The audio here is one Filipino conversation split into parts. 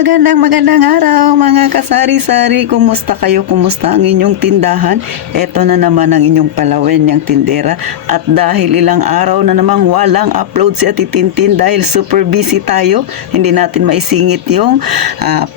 magandang araw mga kasari-sari. Kumusta kayo? Kumusta ang inyong tindahan? Eto na naman ang inyong palawin niyang tindera. At dahil ilang araw na namang walang upload si Ate Tintin dahil super busy tayo, hindi natin maisingit yung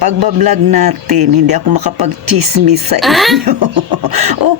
pagbablog natin. Hindi ako makapag-chismis sa inyo.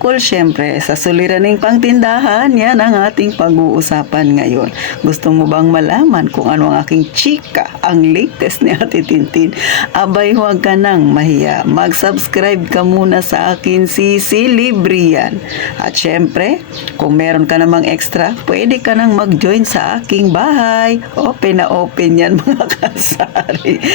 Cool, syempre, sa suliraning pangtindahan, yan ang ating pag-uusapan ngayon. Gusto mo bang malaman kung ano ang aking chika, ang latest ni Ate Tintin? Abay, huwag ka nang mahiya. Mag-subscribe ka muna sa akin, Sisi, libre yan. At syempre, kung meron ka namang extra, pwede ka nang mag-join sa aking bahay. Open na open yan, mga kasari.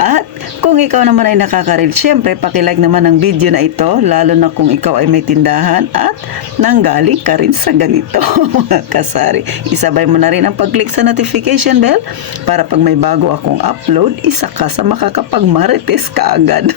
At kung ikaw naman ay nakakaril, syempre, pakilike naman ang video na ito, lalo na kung ikaw ay may tindahan at nanggaling ka rin sa ganito, mga kasari. Isabay mo na rin ang pag-click sa notification bell para pag may bago akong upload, isa ka sa makakapag-marites ka agad.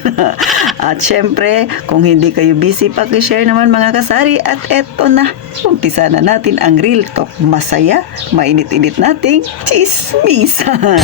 At syempre, kung hindi kayo busy, paki-share naman mga kasari. At eto na, umpisa na natin ang real talk. Masaya, mainit-init nating chismisan.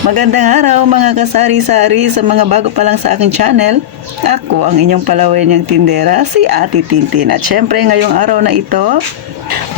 Magandang araw mga kasari-sari. Sa mga bago pa lang sa aking channel, ako ang inyong palawin niyang tindera, si Ate Tintin. At syempre, ngayong araw na ito,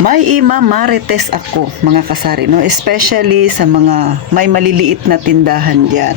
may imamarites ako mga kasari, no? Especially sa mga may maliliit na tindahan dyan.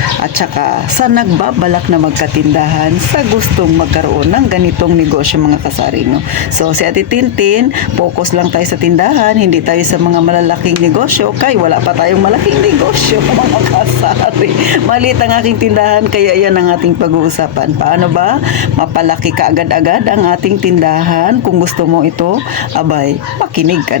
At saka sa nagbabalak na magkatindahan sa gustong magkaroon ng ganitong negosyo mga kasari, no? So si Ate Tintin, focus lang tayo sa tindahan, hindi tayo sa mga malalaking negosyo, kaya wala pa tayong malaking negosyo mga kasari. Maliit ang aking tindahan, kaya yan ang ating pag-uusapan. Paano ba mapalaki ka agad-agad ang ating tindahan? Kung gusto mo ito, abay, makinig ka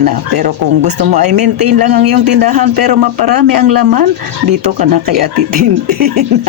na. Pero kung gusto mo ay maintain lang ang iyong tindahan pero maparami ang laman, dito ka na kay Ate Tintin.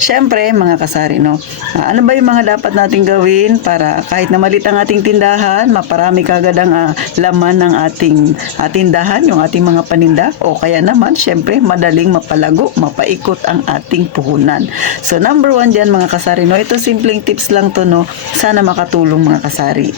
Syempre, mga kasari, no? Ano ba yung mga dapat nating gawin para kahit na malit ang ating tindahan, maparami kagad ang laman ng ating tindahan, yung ating mga paninda? O kaya naman, syempre, madaling mapalago, mapaikot ang ating puhunan. So, number 1 dyan, mga kasari, no? Ito simpleng tips lang to, no? Sana makatulong, mga kasari.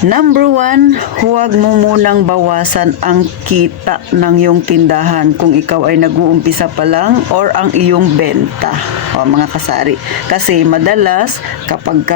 Number 1, huwag mo munang bawasan ang kita ng iyong tindahan kung ikaw ay nag-uumpisa pa lang or ang iyong benta. O, mga kasari. Kasi madalas, kapag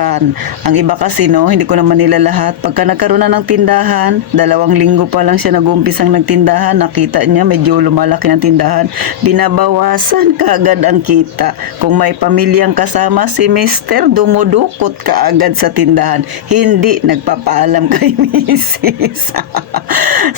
ang iba kasi, no, hindi ko naman nila lahat, pagka nagkaroon na ng tindahan, 2 linggo pa lang siya nag-uumpisang nagtindahan, nakita niya medyo lumalaki ng tindahan, binabawasan kaagad ang kita. Kung may pamilyang kasama, si Mister, dumudukot kaagad sa tindahan. Hindi nagpapaalam kay Mrs.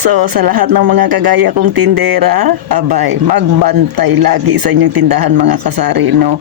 So, sa lahat ng mga kagaya kong tindera, abay, magbantay lagi sa inyong tindahan, mga kasari, no?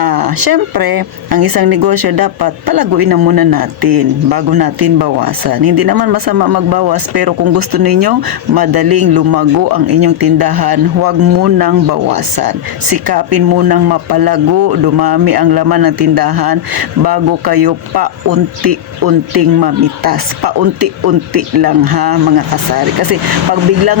Syempre, ang isang negosyo dapat palaguin na muna natin bago natin bawasan. Hindi naman masama magbawas, pero kung gusto ninyong madaling lumago ang inyong tindahan, huwag munang bawasan. Sikapin munang mapalago, dumami ang laman ng tindahan bago kayo paunti-unting mamitas. Paunti-unti lang, ha, mga kasari. Kasi pag biglang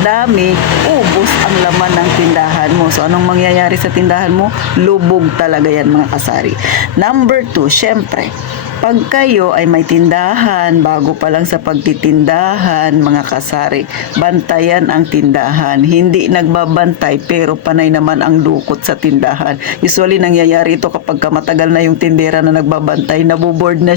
dami, ubos ang laman ng tindahan mo. So, anong mangyayari sa tindahan mo? Lubog talaga yan, mga kasari. Number 2, syempre, pag kayo ay may tindahan, bago pa lang sa pagtitindahan, mga kasari, bantayan ang tindahan. Hindi nagbabantay pero panay naman ang dukot sa tindahan. Usually nangyayari ito kapag matagal na yung tindera na nagbabantay, nabuboard na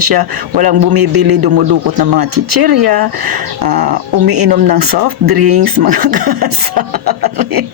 siya, walang bumibili, dumudukot ng mga chichirya, umiinom ng soft drinks, mga kasari.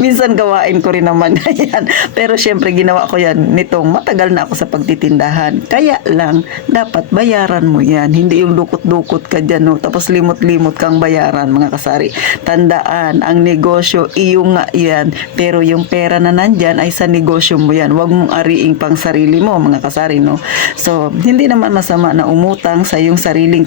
Minsan gawain ko rin naman yan. Pero syempre ginawa ko yan nitong matagal na ako sa pagtitindahan. Kaya lang, dapat bayaran mo yan. Hindi yung dukot-dukot ka dyan, no? Tapos limot-limot kang bayaran, mga kasari. Tandaan, ang negosyo, iyo nga yan. Pero yung pera na nandyan ay sa negosyo mo yan. Huwag mong ariing pang sarili mo, mga kasari, no? So, hindi naman masama na umutang sa iyong sariling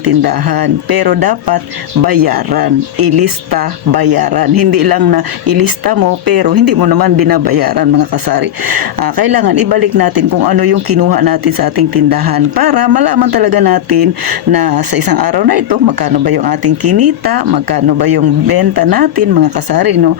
tindahan. Pero dapat bayaran. Ilista, bayaran. Hindi lang na ilista mo, pero hindi mo naman binabayaran, mga kasari. Kailangan ibalik natin kung ano yung kinuha natin sa ating tindahan para malaman talaga natin na sa isang araw na ito, magkano ba yung ating kinita, magkano ba yung benta natin, mga kasari, no?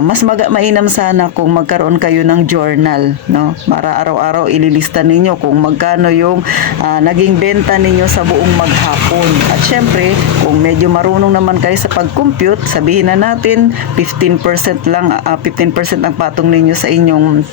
Mas mainam sana kung magkaroon kayo ng journal, no? Para araw-araw ililista ninyo kung magkano yung naging benta ninyo sa buong maghapon. At syempre, kung medyo marunong naman kayo sa pag-compute, sabihin na natin 15% lang 15% ang patong ninyo sa inyong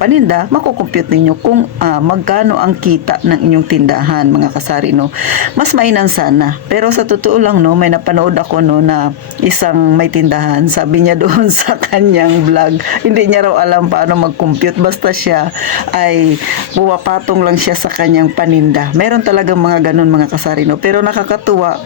paninda, makukompute ninyo kung magkano ang kita ng inyong tindahan, mga kasari, no. Mas mainam sana. Pero sa totoo lang, no, may napanood ako, no, na isang may tindahan, sabi niya doon sa kanyang vlog, hindi niya raw alam paano mag-compute, basta siya ay pumapatong lang siya sa kanyang paninda. Meron talagang mga ganun, mga kasari, no. Pero nakakatuwa,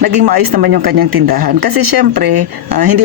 naging maayos naman yung kanyang tindahan. Kasi syempre, hindi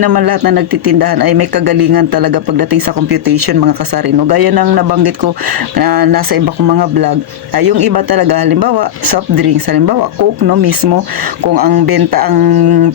naman lahat na nagtitindahan ay may kagalingan talaga pagdating sa computation, mga kasari, no. Gaya ng nabanggit ko na nasa iba kong mga vlog, yung iba talaga, halimbawa, soft drinks, halimbawa, Coke, no, mismo, kung ang benta, ang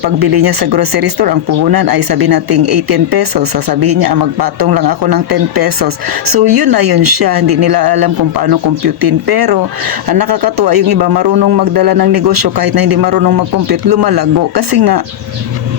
pagbili niya sa grocery store, ang puhunan ay sabi nating 18 pesos, sasabihin niya, magpatong lang ako ng 10 pesos. So, yun na yun siya. Hindi nila alam kung paano computein. Pero, nakakatuwa, yung iba marunong magdala ng negosyo kahit na hindi marunong mag-compute, lumalago. Kasi nga,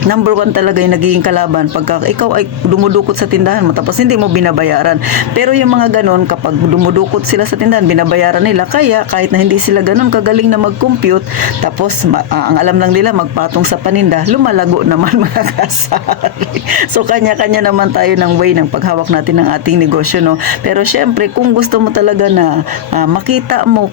number one talaga yung nagiging kalaban pagka ikaw ay dumudukot sa tindahan mo tapos hindi mo binabayaran. Pero yung mga ganon, kapag dumudukot sila sa tindahan, binabayaran nila. Kaya kahit na hindi sila ganon kagaling na mag-compute, tapos ang alam lang nila magpatong sa paninda, lumalago naman, mga kasari. So kanya-kanya naman tayo ng way ng paghawak natin ng ating negosyo, no. Pero syempre, kung gusto mo talaga na makita mo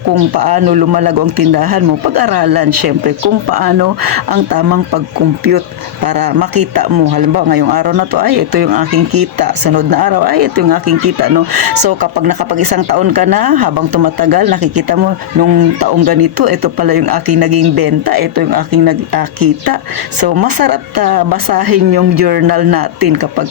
kung paano lumalago ang tindahan mo, pag-aralan syempre kung paano ang tamang pag-compute para makita mo. Halimbawa, ngayong araw na to, ay ito yung aking kita. Sunod na araw, ay ito yung aking kita, no. So kapag nakapag-isang taon ka na, habang tumatagal, nakikita mo nung taong ganito, ito pala yung aking naging benta, ito yung aking kita. So masarap basahin yung journal natin kapag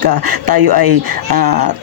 tayo ay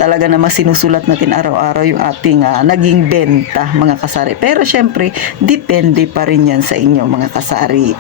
talaga naman sinusulat natin araw-araw yung ating naging benta, mga kasari. Pero syempre, depende pa rin yan sa inyo, mga kasari.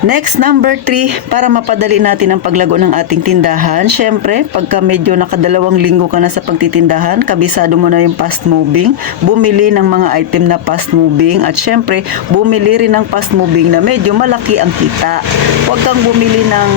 Next, number 3, para mapadali natin ang paglago ng ating tindahan. Syempre, pagka medyo nakadalawang linggo ka na sa pagtitindahan, kabisado mo na yung fast moving, bumili ng mga item na fast moving, at syempre, bumili rin ng fast moving na medyo malaki ang kita. Huwag kang bumili ng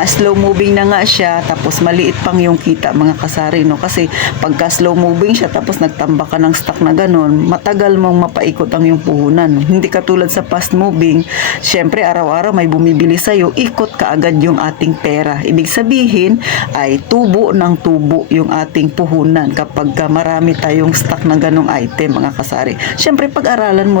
slow moving na nga siya, tapos maliit pang yung kita, mga kasari, no? Kasi pagka slow moving siya, tapos nagtamba ka ng stock na ganun, matagal mong mapaikot ang yung puhunan. Hindi katulad sa fast moving, syempre, araw-araw may bumibili sa'yo, ikot kaagad yung ating pera. Ibig sabihin ay tubo ng tubo yung ating puhunan kapag marami tayong stock ng ganong item, mga kasari. Siyempre, pag-aralan mo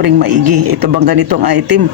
ring maigi. Ito bang ganitong item,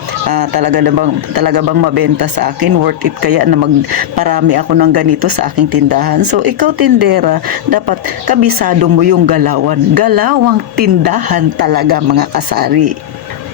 talaga bang mabenta sa akin? Worth it kaya na magparami ako ng ganito sa aking tindahan? So, ikaw tindera, dapat kabisado mo yung galawan. Galawang tindahan talaga, mga kasari.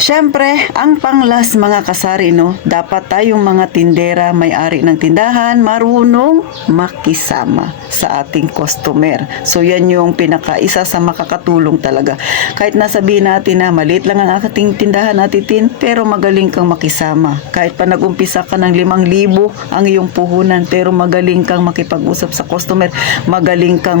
Siyempre, ang panglas, mga kasari, no, dapat tayong mga tindera, may-ari ng tindahan, marunong makisama sa ating customer. So, yan yung isa sa makakatulong talaga. Kahit nasabihin natin na maliit lang ang ating tindahan, atitin, pero magaling kang makisama. Kahit pa nag-umpisa ka ng 5,000 ang iyong puhunan, pero magaling kang makipag-usap sa customer, magaling kang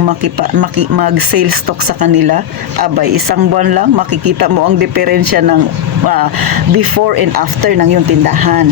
mag-sales talk sa kanila, abay, isang buwan lang, makikita mo ang diferensya ng before and after ng yung tindahan.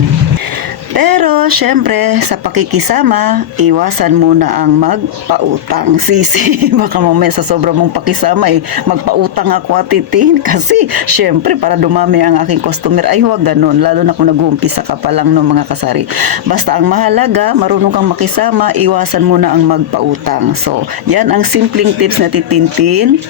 Pero, syempre, sa pakikisama, iwasan muna ang magpautang. Sisi, baka mamaya sa sobra mong pakisama, magpautang ako, atitin. Kasi, syempre, para dumami ang aking customer, ay huwag ganun. Lalo na kung nag-uumpisa ka pa lang, no, mga kasari. Basta ang mahalaga, marunong kang makisama, iwasan muna ang magpautang. So, yan ang simpleng tips na titintin.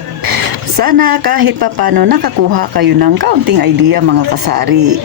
Sana kahit papano nakakuha kayo ng kaunting idea, mga kasari.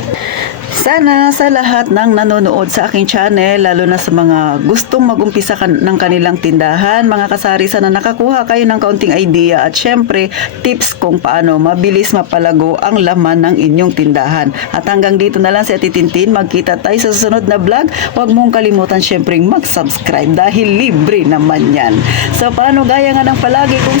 Sana sa lahat ng nanonood sa aking channel, lalo na sa mga gustong mag-umpisa ng kanilang tindahan, mga kasari, sana nakakuha kayo ng kaunting idea at syempre tips kung paano mabilis mapalago ang laman ng inyong tindahan. At hanggang dito na lang si Ate Tintin, magkita tayo sa susunod na vlog. Huwag mong kalimutan syempre mag-subscribe dahil libre naman yan. So paano, gaya nga ng palagi kong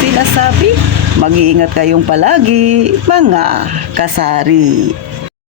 sinasabi, mag-iingat kayong palagi, mga kasari.